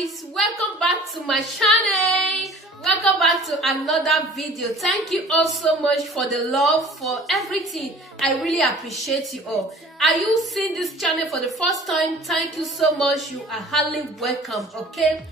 guys, welcome back to my channel. Welcome back to another video. Thank you all so much for the love, for everything. I really appreciate you all. Are you seeing this channel for the first time? Thank you so much. You are highly welcome. Okay,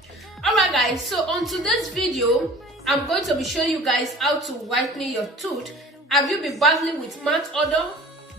all right guys, so on today's video I'm going to be showing you guys how to whiten your tooth. Have you been battling with mouth odor?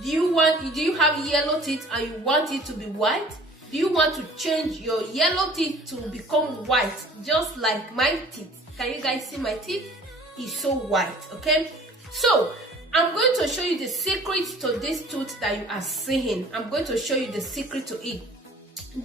Do you have yellow teeth and you want it to be white? Do you want to change your yellow teeth to become white, just like my teeth? Can you guys see my teeth? It's so white, okay? So I'm going to show you the secret to this tooth that you are seeing. I'm going to show you the secret to it.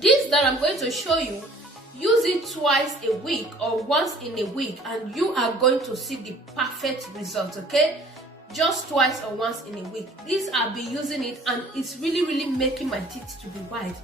This that I'm going to show you, use it twice a week or once in a week and you are going to see the perfect result, okay? Just twice or once in a week. This I've been using it and it's really making my teeth to be white.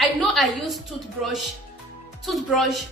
I know I use toothbrush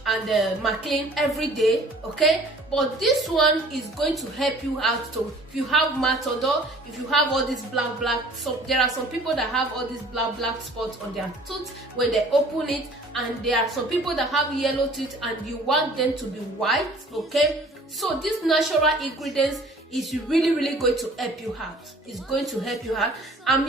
and Maclean every day, okay? But this one is going to help you out. So if you have mouth odor, if you have all this black, so there are some people that have all these black spots on their tooth when they open it, and there are some people that have yellow teeth and you want them to be white, okay? So this natural ingredients is really going to help you out. It's going to help you out. I'm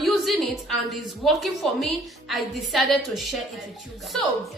using it and it's working for me. I decided to share it with you guys. So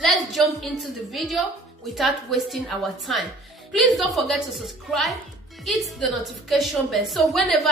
let's jump into the video without wasting our time. Please don't forget to subscribe, hit the notification bell, so whenever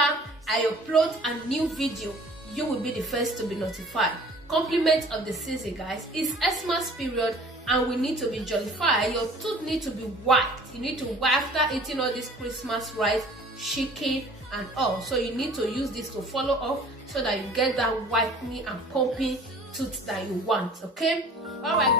I upload a new video, you will be the first to be notified. Compliment of the season, guys. It's Xmas period and we need to be jollified. Your tooth need to be white. You need to white after eating all this Christmas rice, chicken and all. So you need to use this to follow up so that you get that whitening and pumping tooth that you want, okay? All right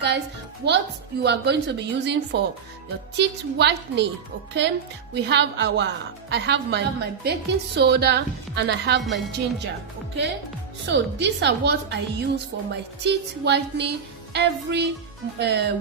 guys. What you are going to be using for your teeth whitening, okay? I have my baking soda and I have my ginger, okay? So these are what I use for my teeth whitening every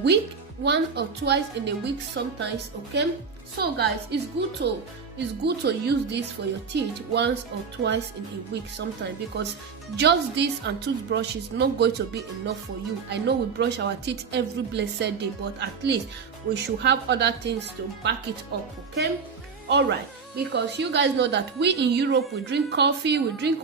week, one or twice in a week sometimes, okay? So guys, it's good to use this for your teeth once or twice in a week sometimes, because just this and toothbrush is not going to be enough for you. I know we brush our teeth every blessed day, but at least we should have other things to back it up, okay? All right, because you guys know that we in Europe, we drink coffee, we drink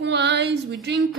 wines, we drink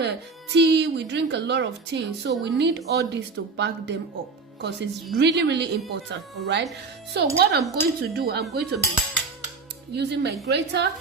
tea, we drink a lot of things, so we need all this to back them up, because it's really important. All right, so what I'm going to do, I'm going to be using my grater.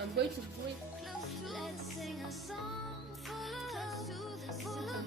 I'm going to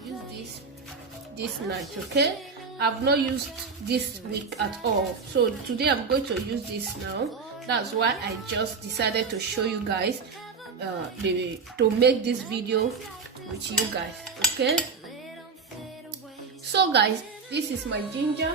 use this night, okay? I've not used this week at all, so today I'm going to use this now. That's why I just decided to show you guys to make this video with you guys, okay? So guys, this is my ginger.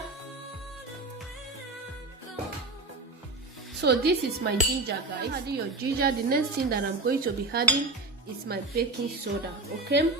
So this is my ginger, guys. Adding your ginger, the next thing that I'm going to be adding is my baking soda, okay?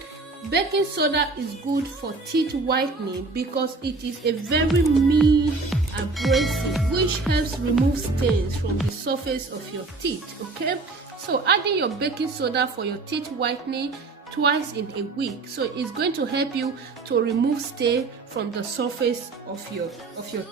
Baking soda is good for teeth whitening because it is a very mild abrasive which helps remove stains from the surface of your teeth, okay? So adding your baking soda for your teeth whitening twice in a week, so it's going to help you to remove stain from the surface of your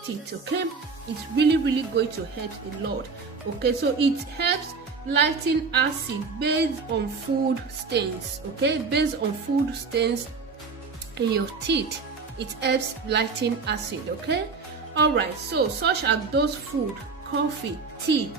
teeth, okay? It's really going to help a lot, okay? So it helps lighten acid based on food stains, okay? Based on food stains in your teeth, it helps lighten acid, okay? All right, so such as those food, coffee, tea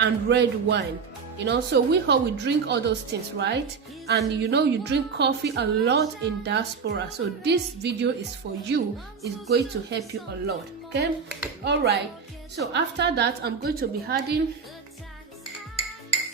and red wine, you know, so we drink all those things, right? And you know, you drink coffee a lot in diaspora, so this video is for you. It's going to help you a lot, okay? All right, so after that I'm going to be adding,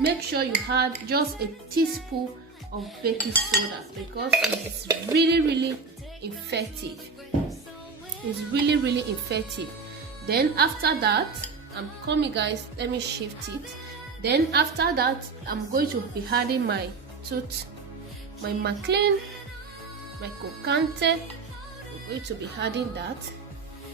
make sure you add just a teaspoon of baking soda because it's really effective. It's really effective. Then after that, I'm coming, guys, let me shift it. Then after that, I'm going to be adding my Maclean, my Cocante. I'm going to be adding that.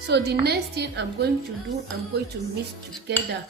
So the next thing I'm going to do, I'm going to mix together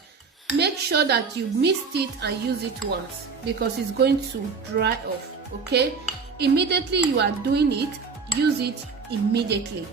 make sure that you mist it and use it once, because it's going to dry off. Okay, immediately you are doing it, use it immediately.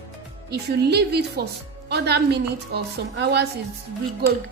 If you leave it for other minutes or some hours, it's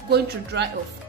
going to dry off.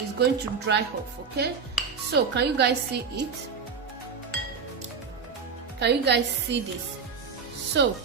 It's going to dry off. Okay, so can you guys see it? Can you guys see this? So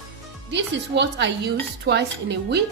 this is what I use twice in a week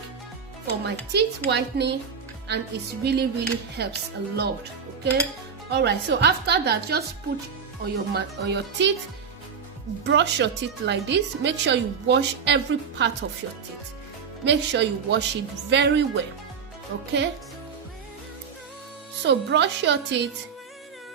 for my teeth whitening, and it really helps a lot. Okay, all right, so after that, just put on your teeth, brush your teeth like this. Make sure you wash every part of your teeth. Make sure you wash it very well. Okay, so brush your teeth,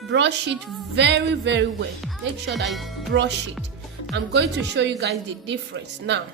brush it very well. Make sure that you brush it. I'm going to show you guys the difference now.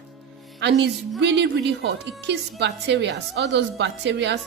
And it's really hot. It keeps bacteria, all those bacteria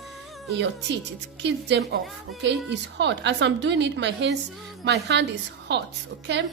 in your teeth. It keeps them off. Okay, it's hot. As I'm doing it, my hand is hot. Okay,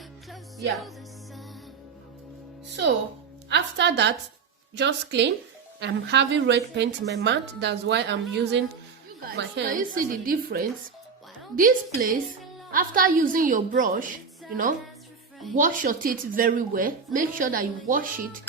yeah. So after that, just clean. I'm having red paint in my mouth. That's why I'm using my hand. Can you see the difference? This place, after using your brush, wash your teeth very well. Make sure that you wash it,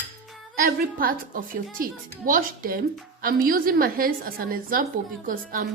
every part of your teeth. Wash them. I'm using my hands as an example because I'm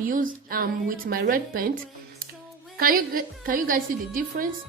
with my red paint. Can you guys see the difference?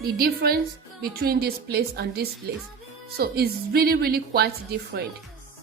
The difference between this place and this place. So it's really quite different.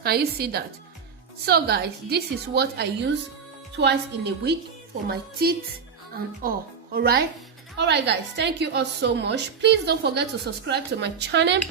Can you see that? So guys, this is what I use twice in a week for my teeth and all. Alright guys, thank you all so much. Please don't forget to subscribe to my channel.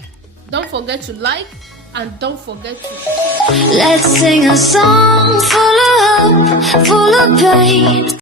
Don't forget to like, and don't forget to share. Let's sing a song full of hope, full of pain.